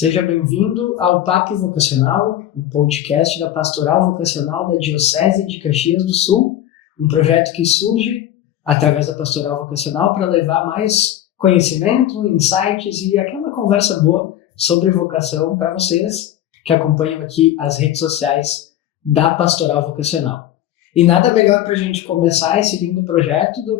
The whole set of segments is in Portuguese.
Seja bem-vindo ao Papo Vocacional, um podcast da Pastoral Vocacional da Diocese de Caxias do Sul, um projeto que surge através da Pastoral Vocacional para levar mais conhecimento, insights e aquela conversa boa sobre vocação para vocês que acompanham aqui as redes sociais da Pastoral Vocacional. E nada melhor para a gente começar esse lindo projeto do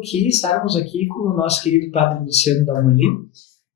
que estarmos aqui com o nosso querido Padre Luciano Dalmolin,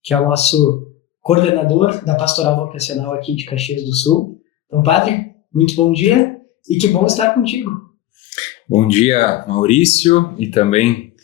que é o nosso coordenador da Pastoral Vocacional aqui de Caxias do Sul. Então, Padre, muito bom dia e que bom estar contigo. Bom dia, Maurício, e também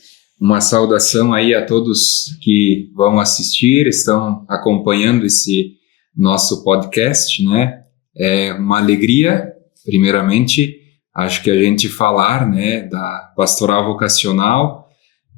uma saudação aí a todos que vão assistir, estão acompanhando esse nosso podcast, né? É uma alegria, primeiramente, acho que a gente falar, né, da Pastoral Vocacional,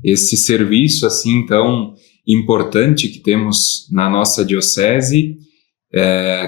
esse serviço assim tão importante que temos na nossa diocese,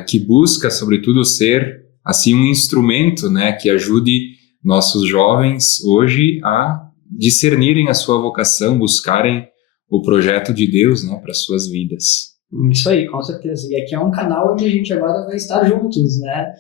que busca, sobretudo, ser assim um instrumento, né, que ajude nossos jovens hoje a discernirem a sua vocação, buscarem o projeto de Deus, né, para suas vidas. Isso aí, com certeza. E aqui é um canal onde a gente agora vai estar juntos, né?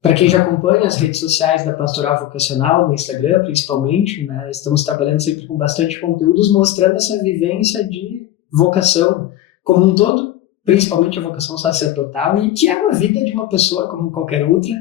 Para quem já acompanha as redes sociais da Pastoral Vocacional, no Instagram principalmente, né, estamos trabalhando sempre com bastante conteúdos mostrando essa vivência de vocação como um todo, principalmente a vocação sacerdotal, e que é uma vida de uma pessoa como qualquer outra,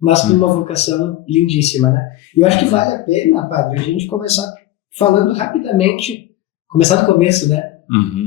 mas com uma vocação lindíssima, né? E eu acho que vale a pena, Padre, a gente começar falando rapidamente, começar do começo, né?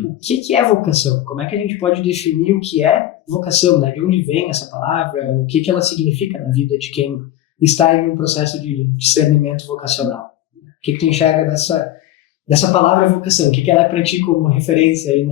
O que é vocação? Como é que a gente pode definir o que é vocação, né? De onde vem essa palavra? O que ela significa na vida de quem está em um processo de discernimento vocacional? O que tu enxerga dessa palavra vocação? O que ela é para ti como referência aí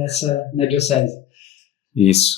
na diocese? Isso.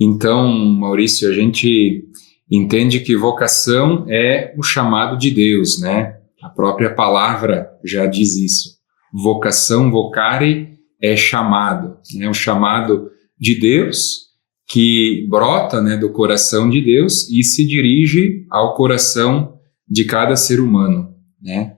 Então, Maurício, a gente entende que vocação é o chamado de Deus, né? A própria palavra já diz isso. Vocação, vocare, é chamado, né? O chamado de Deus que brota, né, do coração de Deus e se dirige ao coração de cada ser humano, né?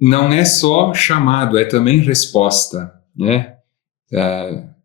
Não é só chamado, é também resposta, né?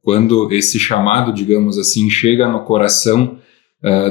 Quando esse chamado, digamos assim, chega no coração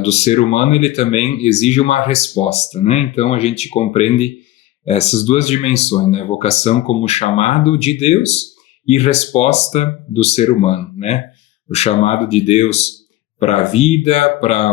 do ser humano, ele também exige uma resposta, né? Então a gente compreende essas duas dimensões, né? Vocação como chamado de Deus e resposta do ser humano, né? O chamado de Deus para a vida, para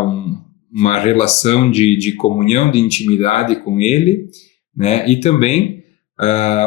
uma relação de comunhão, de intimidade com Ele, né? E também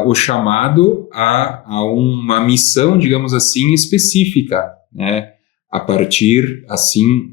o chamado a uma missão, digamos assim, específica, né? A partir, assim,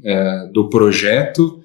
do projeto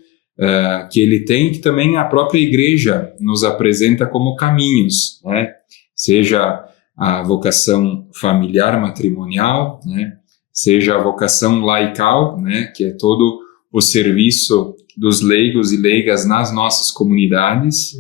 que ele tem, que também a própria Igreja nos apresenta como caminhos, né? Seja a vocação familiar matrimonial, né? Seja a vocação laical, né? Que é todo o serviço dos leigos e leigas nas nossas comunidades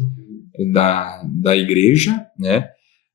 da Igreja, né?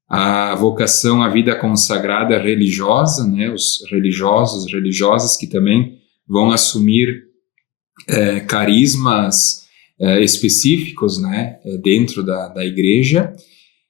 A vocação à vida consagrada religiosa, né? Os religiosos, religiosas que também vão assumir carismas específicos, né, dentro da igreja,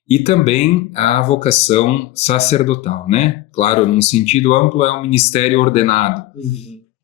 e também a vocação sacerdotal, né? Claro, num sentido amplo, é um ministério ordenado,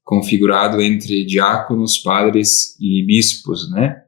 configurado entre diáconos, padres e bispos, né?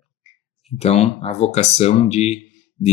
Então, a vocação de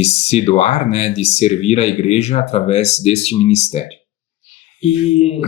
se doar, né, de servir a igreja através deste ministério. E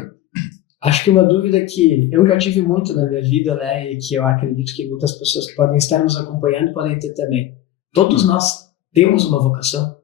acho que uma dúvida que eu já tive muito na minha vida, né, e que eu acredito que muitas pessoas que podem estar nos acompanhando podem ter também. Todos nós temos uma vocação.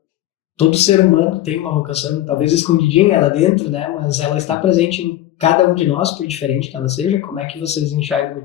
Todo ser humano tem uma vocação, talvez escondidinha lá dentro, né, mas ela está presente em cada um de nós, por diferente que ela seja. Como é que vocês enxergam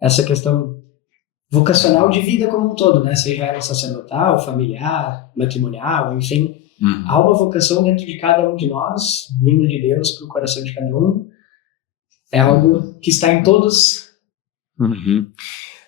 essa questão vocacional de vida como um todo, né? Seja ela sacerdotal, familiar, matrimonial, enfim. Há uma vocação dentro de cada um de nós, vinda de Deus para o coração de cada um. É algo que está em todos.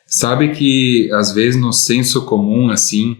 Sabe que, às vezes, no senso comum, assim,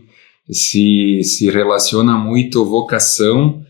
se relaciona muito vocação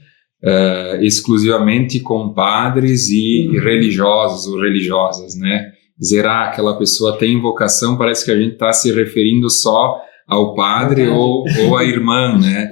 exclusivamente com padres e religiosos ou religiosas, né? Dizer, aquela pessoa tem vocação, parece que a gente está se referindo só ao padre ou à irmã, né?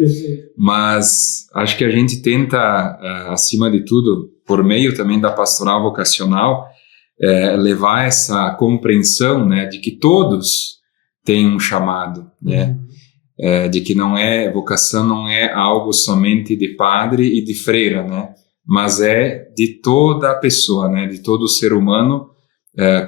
Mas acho que a gente tenta, acima de tudo, por meio também da pastoral vocacional, levar essa compreensão, né, de que todos têm um chamado, né, de que vocação não é algo somente de padre e de freira, né, mas é de toda a pessoa, né, de todo ser humano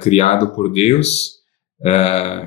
criado por Deus,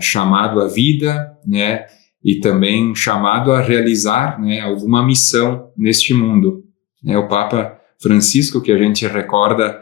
chamado à vida, né, e também chamado a realizar, né, alguma missão neste mundo. O Papa Francisco, que a gente recorda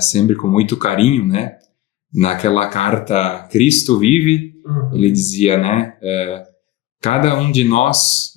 sempre com muito carinho, né, naquela carta Cristo Vive, ele dizia, né, cada um de nós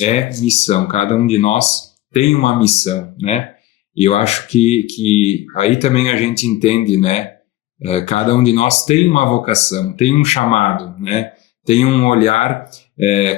é missão, cada um de nós tem uma missão, né, e eu acho que aí também a gente entende, né, cada um de nós tem uma vocação, tem um chamado, né, tem um olhar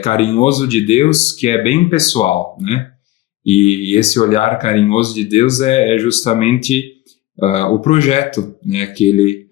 carinhoso de Deus que é bem pessoal, né, e esse olhar carinhoso de Deus é justamente o projeto, né, que ele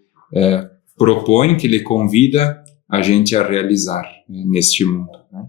propõe, que ele convida a gente a realizar, né, neste mundo, né.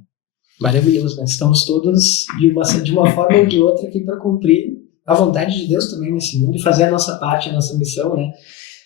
Maravilhoso, né? Estamos todos de uma forma ou de outra aqui para cumprir a vontade de Deus também nesse mundo e fazer a nossa parte, a nossa missão, né?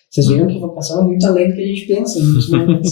Vocês viram que vocação é muito além do que a gente pensa em muitos momentos.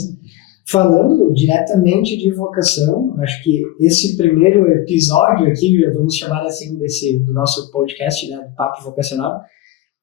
Falando diretamente de vocação, acho que esse primeiro episódio aqui, vamos chamar assim, do nosso podcast, né, do Papo Vocacional,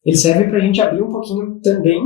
ele serve para a gente abrir um pouquinho também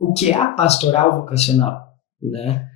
o que é a pastoral vocacional, né?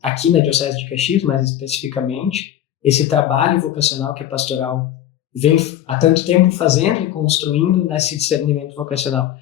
Aqui na Diocese de Caxias, mais especificamente, esse trabalho vocacional que a pastoral vem há tanto tempo fazendo e construindo nesse discernimento vocacional.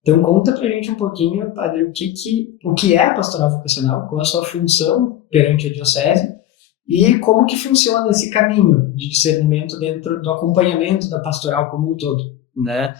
Então, conta pra gente um pouquinho, padre, o que é a pastoral vocacional, qual a sua função perante a diocese e como que funciona esse caminho de discernimento dentro do acompanhamento da pastoral como um todo, né?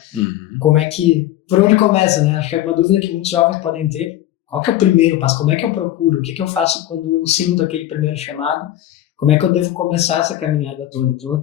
Como é que, por onde começa, né? Acho que é uma dúvida que muitos jovens podem ter. Qual que é o primeiro passo? Como é que eu procuro? O que eu faço quando eu sinto aquele primeiro chamado? Como é que eu devo começar essa caminhada toda? Então,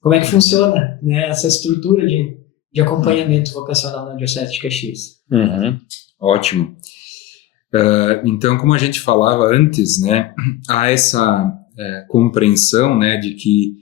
como é que funciona, né, essa estrutura de acompanhamento vocacional na Diocese de Caxias? Ótimo. Então, como a gente falava antes, né, há essa compreensão, né, de que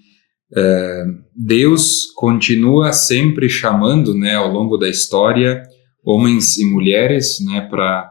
Deus continua sempre chamando, né, ao longo da história, homens e mulheres, né, para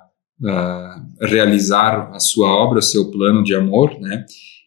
realizar a sua obra, o seu plano de amor, né.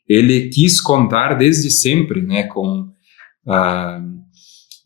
Ele quis contar desde sempre, né, com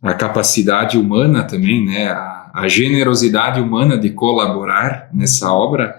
a capacidade humana também, né, a generosidade humana de colaborar nessa obra,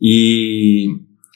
e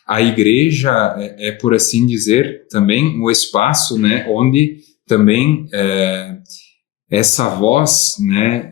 a igreja por assim dizer, também o espaço, né, onde também essa voz, né,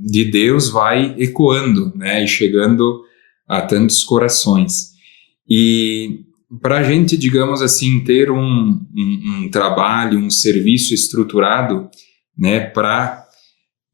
de Deus vai ecoando, né, e chegando a tantos corações. E para a gente, digamos assim, ter um trabalho, um serviço estruturado, né, para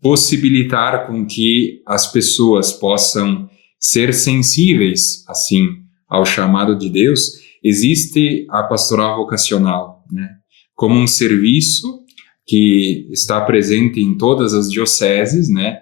possibilitar com que as pessoas possam ser sensíveis, assim, ao chamado de Deus, existe a pastoral vocacional, né, como um serviço que está presente em todas as dioceses, né,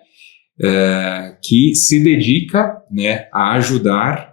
que se dedica, né, a ajudar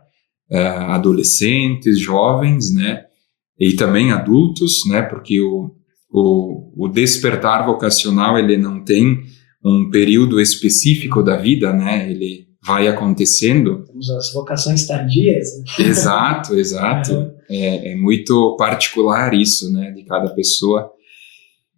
adolescentes, jovens, né, e também adultos, né, porque o despertar vocacional ele não tem um período específico da vida, né, ele vai acontecendo. Temos as vocações tardias. Exato. É muito particular isso, né, de cada pessoa.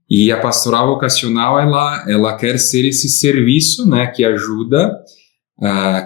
E a pastoral vocacional, ela quer ser esse serviço, né, que ajuda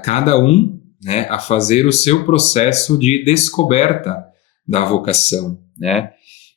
cada um, né, a fazer o seu processo de descoberta da vocação, né.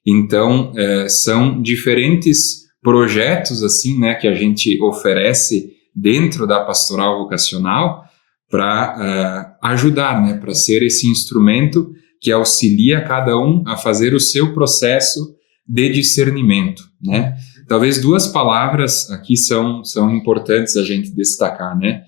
Então, são diferentes projetos, assim, né, que a gente oferece dentro da pastoral vocacional para ajudar, né, para ser esse instrumento que auxilia cada um a fazer o seu processo de discernimento, né. Talvez duas palavras aqui são importantes a gente destacar, né,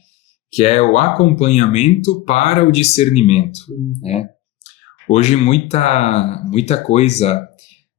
que é o acompanhamento para o discernimento, né. Hoje muita coisa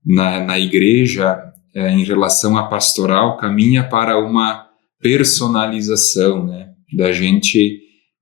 na igreja em relação à pastoral caminha para uma personalização, né, da gente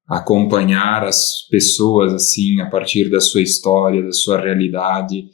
acompanhar as pessoas assim a partir da sua história, da sua realidade,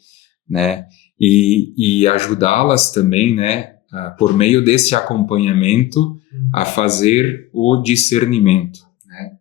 né, e ajudá-las também, né, por meio desse acompanhamento a fazer o discernimento, né.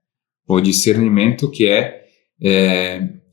O discernimento que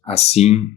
assim,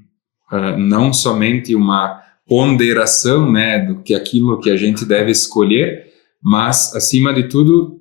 não somente uma ponderação, né, do que aquilo que a gente deve escolher, mas, acima de tudo,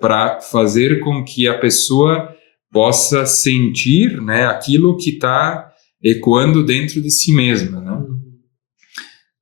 para fazer com que a pessoa possa sentir, né, aquilo que está ecoando dentro de si mesma, né?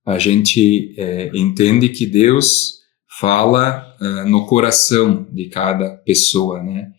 A gente entende que Deus fala no coração de cada pessoa, né?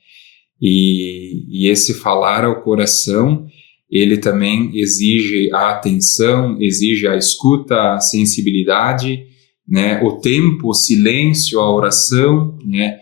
E esse falar ao coração, ele também exige a atenção, exige a escuta, a sensibilidade, né? O tempo, o silêncio, a oração, né?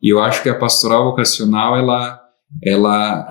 E eu acho que a pastoral vocacional, ela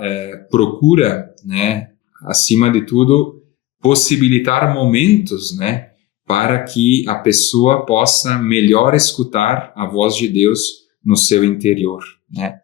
procura, né, acima de tudo, possibilitar momentos, né, para que a pessoa possa melhor escutar a voz de Deus no seu interior, né?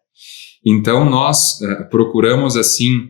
Então, nós procuramos, assim,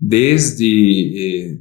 desde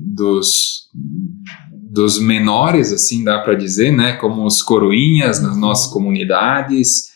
dos menores, assim, dá para dizer, né, como os coroinhas nas nossas comunidades,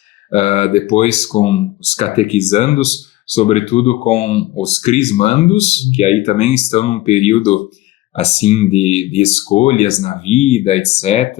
depois com os catequizandos, sobretudo com os crismandos, que aí também estão num período, assim, de escolhas na vida, etc.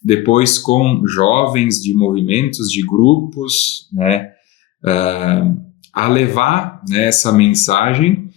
Depois com jovens de movimentos, de grupos, né, a levar, né, essa mensagem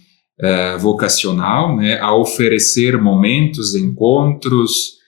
vocacional, né, a oferecer momentos, encontros,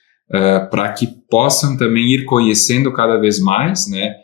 para que possam também ir conhecendo cada vez mais, né,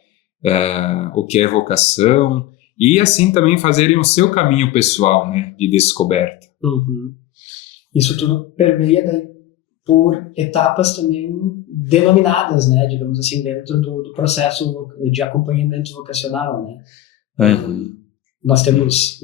o que é vocação, e assim também fazerem o seu caminho pessoal, né, de descoberta. Uhum. Isso tudo permeia por etapas também denominadas, né, digamos assim, dentro do processo de acompanhamento vocacional, né. Nós temos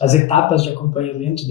as etapas de acompanhamento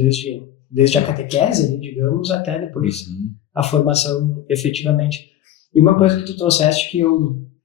desde a catequese, digamos, até depois a formação efetivamente. E uma coisa que tu trouxeste que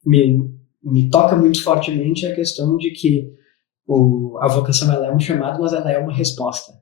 me toca muito fortemente é a questão de que a vocação ela é um chamado, mas ela é uma resposta.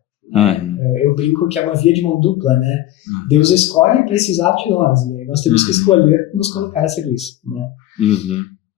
Eu brinco que é uma via de mão dupla, né? Deus escolhe precisar de nós, né? Nós temos que escolher nos colocar a serviço, né?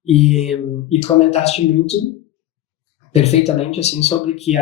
E tu comentaste muito perfeitamente assim sobre que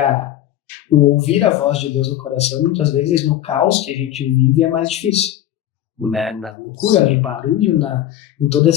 o ouvir a voz de Deus no coração, muitas vezes no caos que a gente vive é mais difícil, né? Na loucura, no barulho, em toda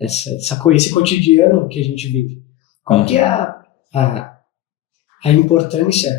esse cotidiano que a gente vive. Qual que é a importância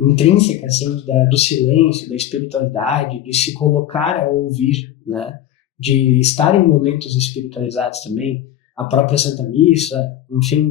intrínseca assim do silêncio, da espiritualidade, de se colocar a ouvir, né? De estar em momentos espiritualizados também, a própria Santa Missa, enfim,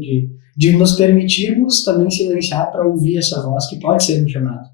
de nos permitirmos também silenciar para ouvir essa voz que pode ser um chamado,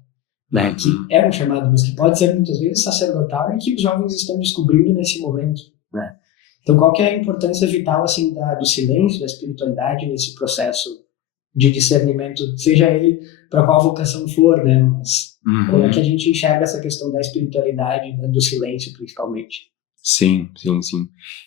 né? Que é um chamado, mas que pode ser muitas vezes sacerdotal e que os jovens estão descobrindo nesse momento, né? Então, qual que é a importância vital assim do silêncio, da espiritualidade nesse processo de discernimento, seja ele para qual vocação for, né? Mas como é que a gente enxerga essa questão da espiritualidade, né? Do silêncio, principalmente? Sim.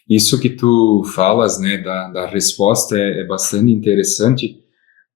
Isso que tu falas, né, da resposta é bastante interessante,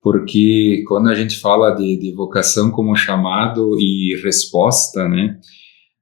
porque quando a gente fala de vocação como chamado e resposta, né,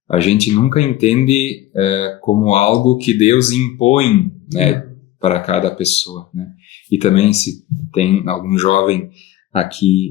a gente nunca entende como algo que Deus impõe, né, para cada pessoa, né? E também se tem algum jovem aqui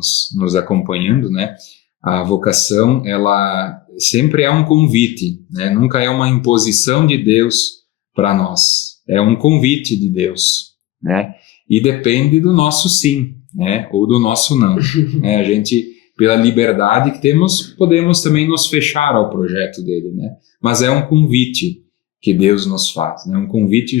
nos acompanhando, né, a vocação, ela sempre é um convite, né? Nunca é uma imposição de Deus para nós. É um convite de Deus, né? E depende do nosso sim, né? Ou do nosso não. Né? A gente, pela liberdade que temos, podemos também nos fechar ao projeto dele, né? Mas é um convite que Deus nos faz, né? Um convite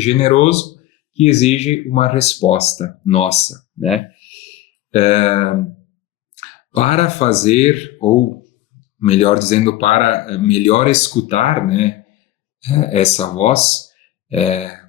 generoso que exige uma resposta nossa, né? Para fazer, ou melhor dizendo, para melhor escutar, né, essa voz,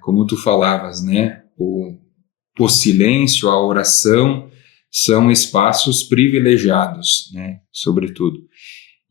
como tu falavas, né, o silêncio, a oração são espaços privilegiados, né, sobretudo.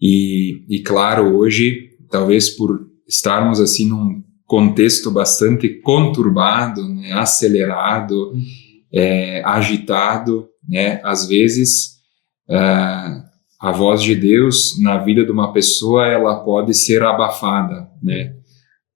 E claro, hoje, talvez por estarmos assim num contexto bastante conturbado, né, acelerado, agitado, né, às vezes a voz de Deus na vida de uma pessoa ela pode ser abafada, né,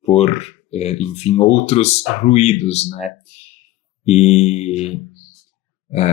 por enfim, outros ruídos, né? E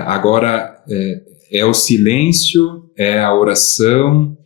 agora é o silêncio, é a oração,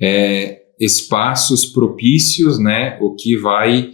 é espaços propícios, né, o que vai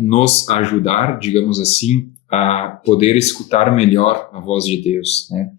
nos ajudar, digamos assim, a poder escutar melhor a voz de Deus, né?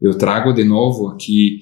Eu trago de novo aqui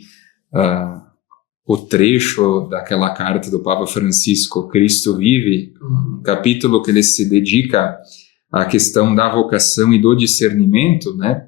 o trecho daquela carta do Papa Francisco, Cristo Vive, um capítulo que ele se dedica à questão da vocação e do discernimento, né?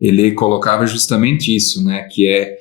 Ele colocava justamente isso, né? Que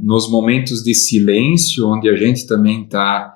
nos momentos de silêncio, onde a gente também está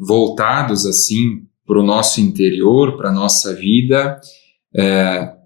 voltados assim para o nosso interior, para a nossa vida,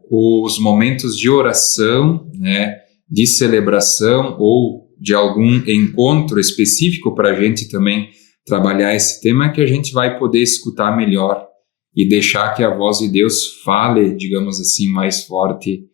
os momentos de oração, né, de celebração ou de algum encontro específico para a gente também trabalhar esse tema, que a gente vai poder escutar melhor e deixar que a voz de Deus fale, digamos assim, mais forte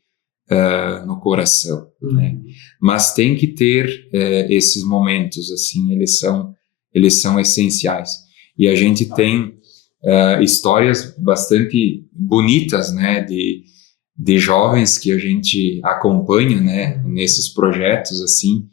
no coração, né? Mas tem que ter esses momentos, assim, eles são essenciais. E a gente tem histórias bastante bonitas, né, de jovens que a gente acompanha, né, nesses projetos, assim,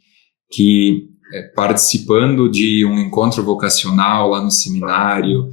que participando de um encontro vocacional lá no seminário,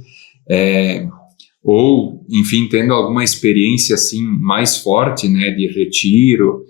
ou, enfim, tendo alguma experiência assim mais forte, né, de retiro,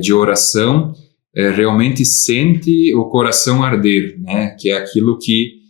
de oração, realmente sente o coração arder, né, que é aquilo que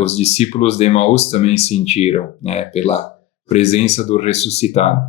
os discípulos de Emaús também sentiram, né, pela presença do ressuscitado.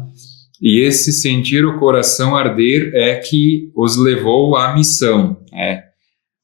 E esse sentir o coração arder é que os levou à missão, né,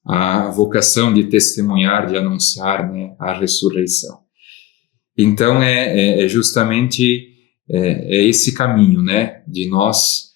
à vocação de testemunhar, de anunciar, né, a ressurreição. Então, é justamente esse caminho, né, de nós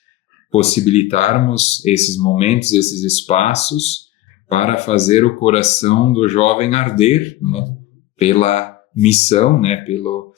possibilitarmos esses momentos, esses espaços para fazer o coração do jovem arder, né, pela missão, né, pelo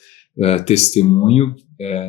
testemunho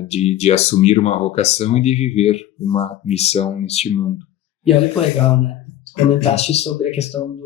de assumir uma vocação e de viver uma missão neste mundo. E olha que legal, né? Tu comentaste sobre a questão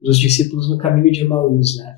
dos discípulos no caminho de Emaús, né?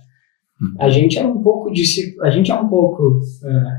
A gente é um pouco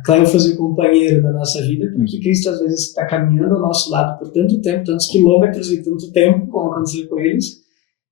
Cleofas e companheiro da nossa vida, porque Cristo às vezes está caminhando ao nosso lado por tanto tempo, tantos quilômetros e tanto tempo, como aconteceu com eles,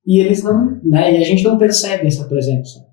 e eles não, né? E a gente não percebe essa presença,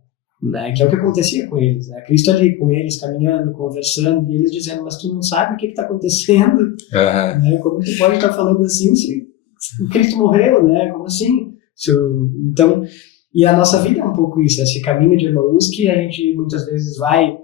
né? Que é o que acontecia com eles, né? Cristo ali com eles, caminhando, conversando, e eles dizendo: mas tu não sabe o que está acontecendo, né? Como tu pode estar falando assim se Cristo morreu, né? Como assim? Então, e a nossa vida é um pouco isso, esse caminho de Emaús, que a gente muitas vezes vai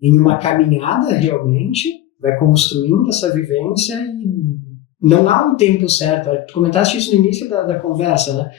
em uma caminhada realmente, vai construindo essa vivência e não há um tempo certo. Tu comentaste isso no início da conversa, né?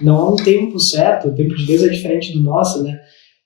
Não há um tempo certo, o tempo de Deus é diferente do nosso, né?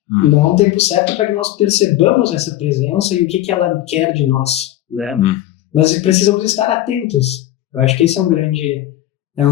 Não há um tempo certo para que nós percebamos essa presença e o que ela quer de nós, né? Mas precisamos estar atentos. Eu acho que esse é um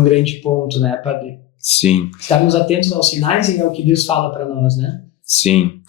grande ponto, né, Padre? Sim. Estarmos atentos aos sinais e ao que Deus fala para nós, né? Sim.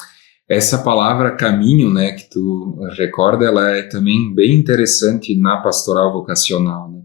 Essa palavra caminho, né, que tu recorda, ela é também bem interessante na pastoral vocacional, né?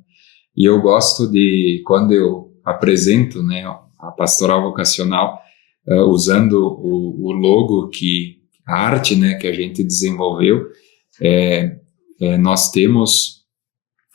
E eu gosto de, quando eu apresento, né, a pastoral vocacional, usando o logo, a arte, né, que a gente desenvolveu, nós temos,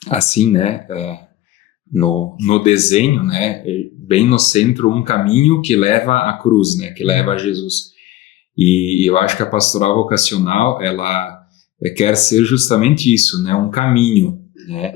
assim, né, no desenho, né, bem no centro, um caminho que leva à cruz, né, que leva a Jesus. E eu acho que a pastoral vocacional, ela quer ser justamente isso, né, um caminho, né,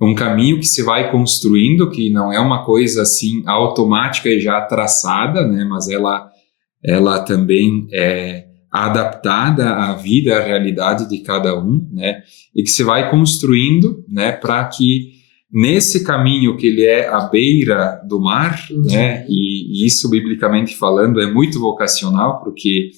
um caminho que se vai construindo, que não é uma coisa assim automática e já traçada, né, mas ela também é adaptada à vida, à realidade de cada um, né, e que se vai construindo, né, para que nesse caminho que ele é à beira do mar, né, e isso biblicamente falando é muito vocacional, porque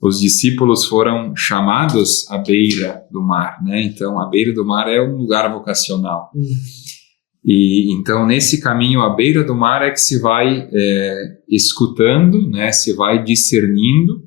os discípulos foram chamados à beira do mar, né, então a beira do mar é um lugar vocacional. E então nesse caminho à beira do mar é que se vai escutando, né, se vai discernindo,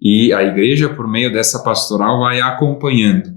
e a igreja por meio dessa pastoral vai acompanhando,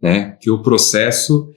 né, que o processo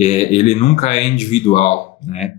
ele nunca é individual, né?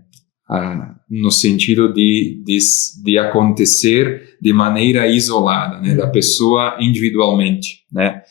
No sentido de acontecer de maneira isolada, né? Da pessoa individualmente, né?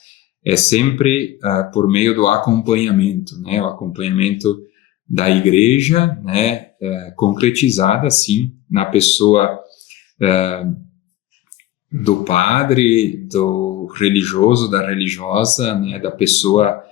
É sempre por meio do acompanhamento, né? O acompanhamento da igreja, né, concretizada, assim, na pessoa do padre, do religioso, da religiosa, né, da pessoa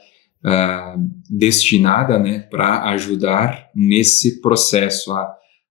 destinada, né, para ajudar nesse processo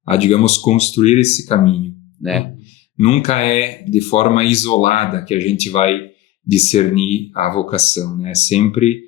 a, digamos, construir esse caminho, né. Nunca é de forma isolada que a gente vai discernir a vocação, né, sempre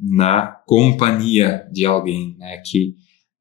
na companhia de alguém, né, que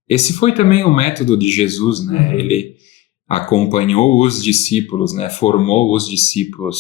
esse foi também o método de Jesus, né, ele acompanhou os discípulos, né, formou os discípulos,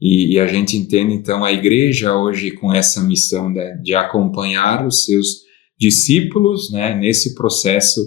e a gente entende, então, a igreja hoje com essa missão, né, de acompanhar os seus discípulos, né, nesse processo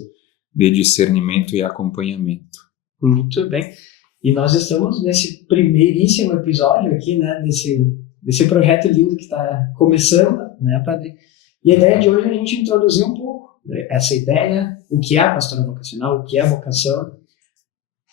de discernimento e acompanhamento. Muito bem. E nós estamos nesse primeiríssimo episódio aqui, né, desse projeto lindo que está começando, né, Padre? E a ideia de hoje é a gente introduzir um pouco essa ideia, o que é a pastoral vocacional, o que é a vocação.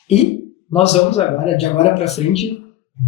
E nós vamos agora, de agora para frente,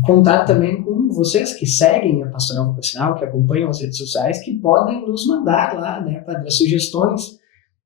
contar também com vocês que seguem a pastoral vocacional, que acompanham as redes sociais, que podem nos mandar lá, né, Padre, sugestões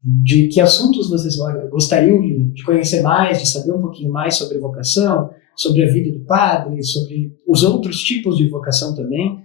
de que assuntos vocês gostariam de conhecer mais, de saber um pouquinho mais sobre vocação, sobre a vida do padre, sobre os outros tipos de vocação também.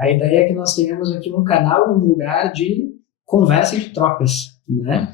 A ideia é que nós tenhamos aqui no canal um lugar de conversa e de trocas, né?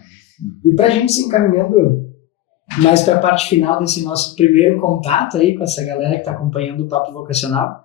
E para a gente se encaminhando mais para a parte final desse nosso primeiro contato aí com essa galera que está acompanhando o Papo Vocacional,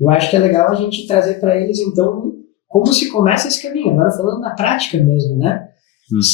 eu acho que é legal a gente trazer para eles, então, como se começa esse caminho, agora falando na prática mesmo, né?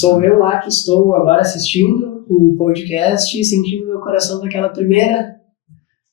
Sou eu lá que estou agora assistindo o podcast e sentindo meu coração naquela primeira,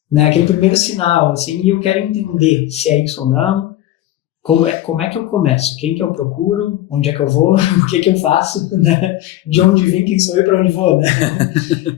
né, aquele primeiro sinal, assim, e eu quero entender se é isso ou não, como é que eu começo, quem que eu procuro, onde é que eu vou, o que que eu faço, né? De onde vim, quem sou eu, para onde vou, né?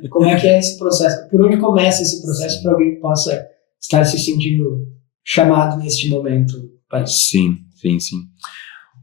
Como é que é esse processo, por onde começa esse processo para alguém que possa estar se sentindo chamado neste momento? Sim.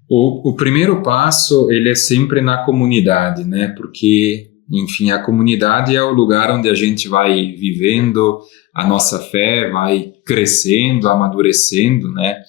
O primeiro passo, ele é sempre na comunidade, né? Porque, enfim, a comunidade é o lugar onde a gente vai vivendo a nossa fé, vai crescendo, amadurecendo, né?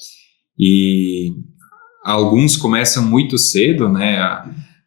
E alguns começam muito cedo, né?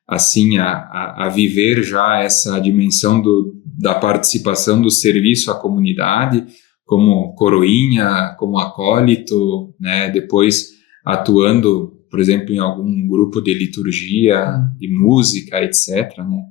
A viver já essa dimensão da participação do serviço à comunidade, como coroinha, como acólito, né? Depois atuando, por exemplo, em algum grupo de liturgia, de música, etc., né?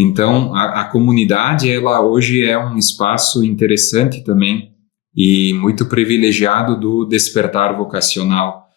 Então, a comunidade, ela hoje é um espaço interessante também e muito privilegiado do despertar vocacional.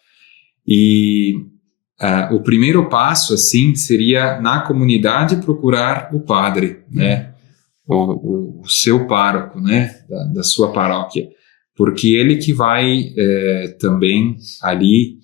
E o primeiro passo, assim, seria na comunidade procurar o padre, né? O seu pároco, né? Da sua paróquia, porque ele que vai também ali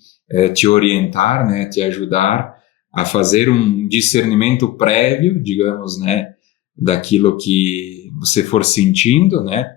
te orientar, né? Te ajudar a fazer um discernimento prévio, digamos, né, daquilo que você for sentindo, né,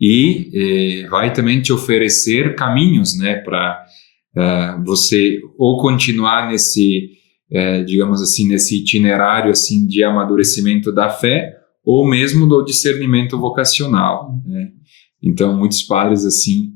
e vai também te oferecer caminhos, né, para você ou continuar nesse, digamos assim, nesse itinerário assim de amadurecimento da fé ou mesmo do discernimento vocacional, né. Então, muitos padres assim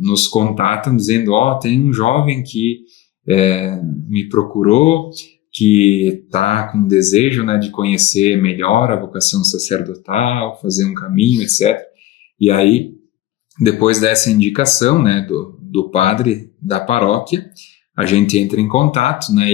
nos contatam dizendo, tem um jovem que me procurou, que está com desejo, né, de conhecer melhor a vocação sacerdotal, fazer um caminho, etc. E aí, depois dessa indicação, né, do padre da paróquia, a gente entra em contato, né,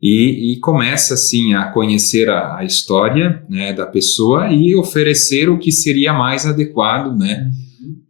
e começa assim a conhecer a história, né, da pessoa e oferecer o que seria mais adequado, né,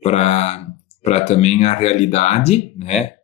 para também a realidade, né,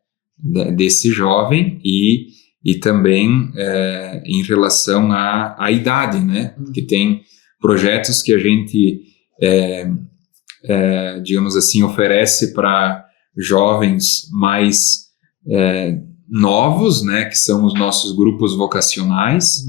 desse jovem e também em relação à idade, né? Porque tem projetos que a gente, digamos assim, oferece para jovens mais novos, né? Que são os nossos grupos vocacionais,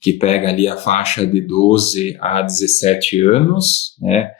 que pega ali a faixa de 12 a 17 anos, né?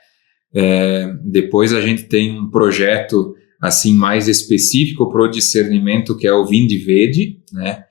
Depois a gente tem um projeto assim mais específico para o discernimento, que é o Vinde Vede, né?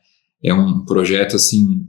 É um projeto assim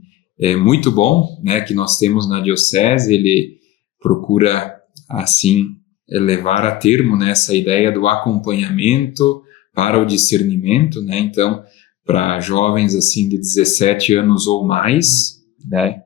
muito bom, né? Que nós temos na diocese. Ele procura assim levar a termo, né, essa ideia do acompanhamento para o discernimento, né? Então, para jovens assim de 17 anos ou mais, né?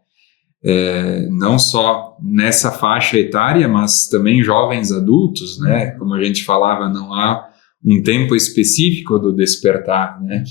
Não só nessa faixa etária, mas também jovens adultos, né? Como a gente falava, não há um tempo específico do despertar, né?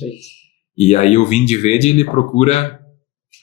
E aí o Vinde Vede, ele procura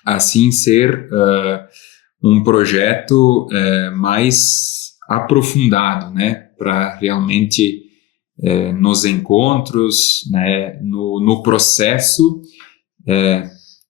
assim ser um projeto mais aprofundado, né? Para realmente nos encontros, né? No processo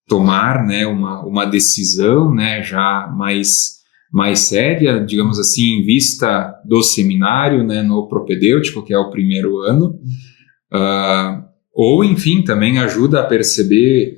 tomar, né? Uma decisão, né? Já mais séria, digamos assim, em vista do seminário, né? No propedêutico, que é o primeiro ano, ou enfim, também ajuda a perceber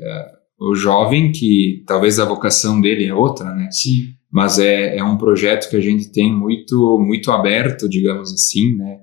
o jovem que talvez a vocação dele é outra, né? Sim. Mas é um projeto que a gente tem muito, muito aberto, digamos assim, né?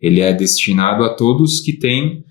Ele é destinado a todos que têm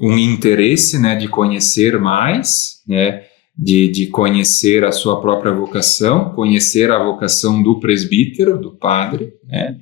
um interesse, né, de conhecer mais, né? De conhecer a sua própria vocação, conhecer a vocação do presbítero, do padre, né?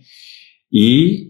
E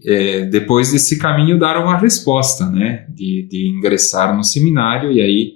depois desse caminho dar uma resposta, né? De ingressar no seminário e aí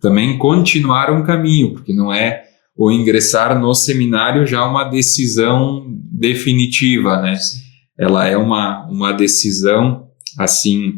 também continuar um caminho, porque não é o ingressar no seminário já uma decisão definitiva, né? Ela é uma decisão, assim,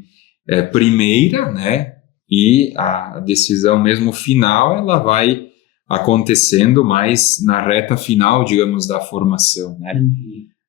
primeira, né? E a decisão mesmo final, ela vai acontecendo mais na reta final, digamos, da formação, né?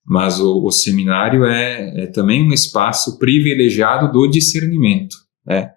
Mas o seminário é também um espaço privilegiado do discernimento, né?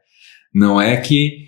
Não é que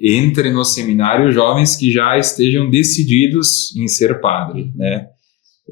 entre no seminário jovens que já estejam decididos em ser padre, né?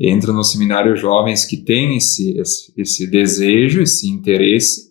Entra no seminário jovens que têm esse desejo, esse interesse,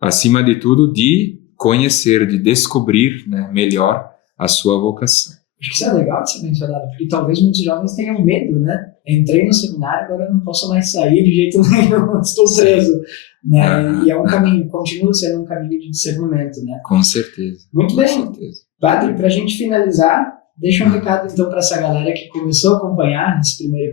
acima de tudo, de conhecer, de descobrir, né, melhor a sua vocação. Acho que isso é legal de ser mencionado, porque talvez muitos jovens tenham medo, né? Entrei no seminário, agora não posso mais sair de jeito nenhum, estou preso, né? E é um caminho, continua sendo um caminho de discernimento, né? Com certeza. Muito bem. Padre, para a gente finalizar, deixa um recado então para essa galera que começou a acompanhar esse primeiro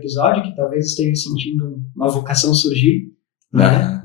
episódio, que talvez esteja sentindo uma vocação surgir, né?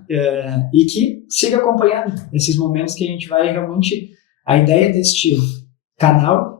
E que siga acompanhando esses momentos que a gente vai realmente... A ideia deste canal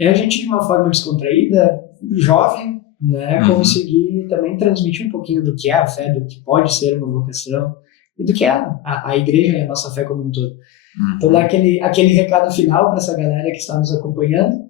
é a gente, de uma forma descontraída, jovem, né, conseguir também transmitir um pouquinho do que é a fé, do que pode ser uma vocação e do que é a igreja e a nossa fé como um todo. Então, dar aquele recado final para essa galera que está nos acompanhando,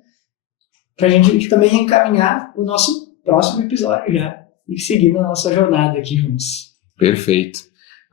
para a gente também encaminhar o nosso próximo episódio já e seguir na nossa jornada aqui juntos. Perfeito.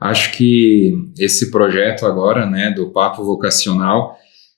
Acho que esse projeto agora, né, do Papo Vocacional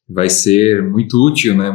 vai ser muito útil, né,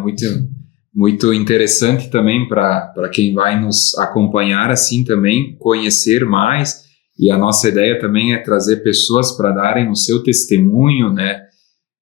muito interessante também para quem vai nos acompanhar, assim também conhecer mais, e a nossa ideia também é trazer pessoas para darem o seu testemunho, né,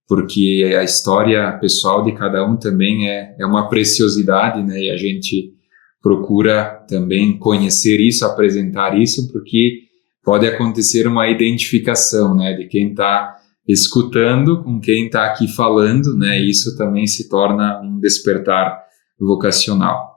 porque a história pessoal de cada um também é uma preciosidade, né, e a gente procura também conhecer isso, apresentar isso, porque pode acontecer uma identificação, né, de quem está escutando com quem está aqui falando, né? Isso também se torna um despertar vocacional.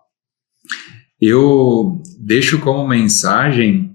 Eu deixo como mensagem,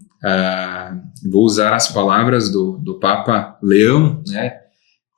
vou usar as palavras do Papa Leão, né?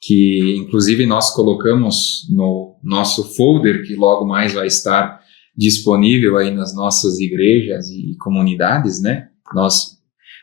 Que inclusive nós colocamos no nosso folder, que logo mais vai estar disponível aí nas nossas igrejas e comunidades, né? Nós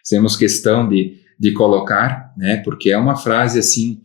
temos questão de colocar, né, porque é uma frase assim,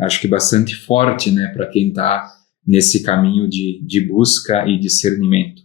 acho que bastante forte, né, para quem está nesse caminho de busca e discernimento.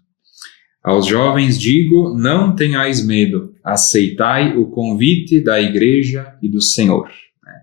Aos jovens digo, não tenhais medo, aceitai o convite da igreja e do Senhor. Né?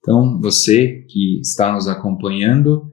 Então, você que está nos acompanhando,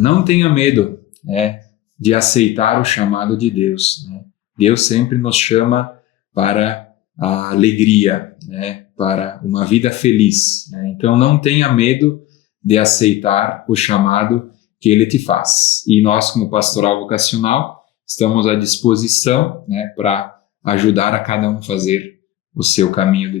não tenha medo, né, de aceitar o chamado de Deus. Né? Deus sempre nos chama para a alegria, né, para uma vida feliz. Né? Então, não tenha medo de aceitar o chamado que Ele te faz. E nós, como Pastoral Vocacional, estamos à disposição, né, para ajudar a cada um a fazer o seu caminho de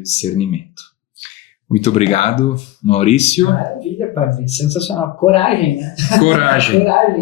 discernimento. Muito obrigado, Maurício. Maravilha, Padre. Sensacional. Coragem, né?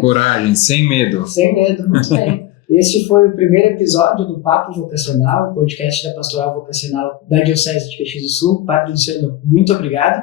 Coragem, sem medo. Sem medo, muito bem. Este foi o primeiro episódio do Papo Vocacional, o podcast da Pastoral Vocacional da Diocese de Caxias do Sul. Padre Luciano, muito obrigado.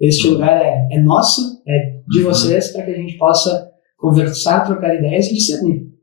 Este lugar é nosso, é de vocês, para que a gente possa conversar, trocar ideias e discernir.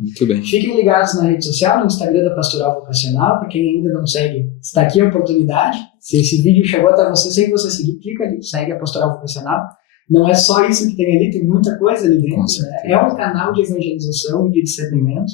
Muito bem. Fiquem ligados na rede social, no Instagram da Pastoral Vocacional. Para quem ainda não segue, está aqui a oportunidade. Se esse vídeo chegou até você, sem você seguir, clica ali, segue a Pastoral Vocacional. Não é só isso que tem ali, tem muita coisa ali dentro. Né? É um canal de evangelização e de discernimento.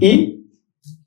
E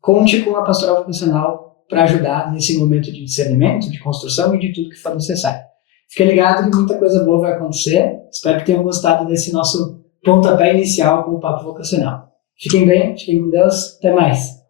conte com a Pastoral Vocacional para ajudar nesse momento de discernimento, de construção e de tudo que for necessário. Fique ligado que muita coisa boa vai acontecer. Espero que tenham gostado desse nosso pontapé inicial com o Papo Vocacional. Fiquem bem, fiquem com Deus. Até mais.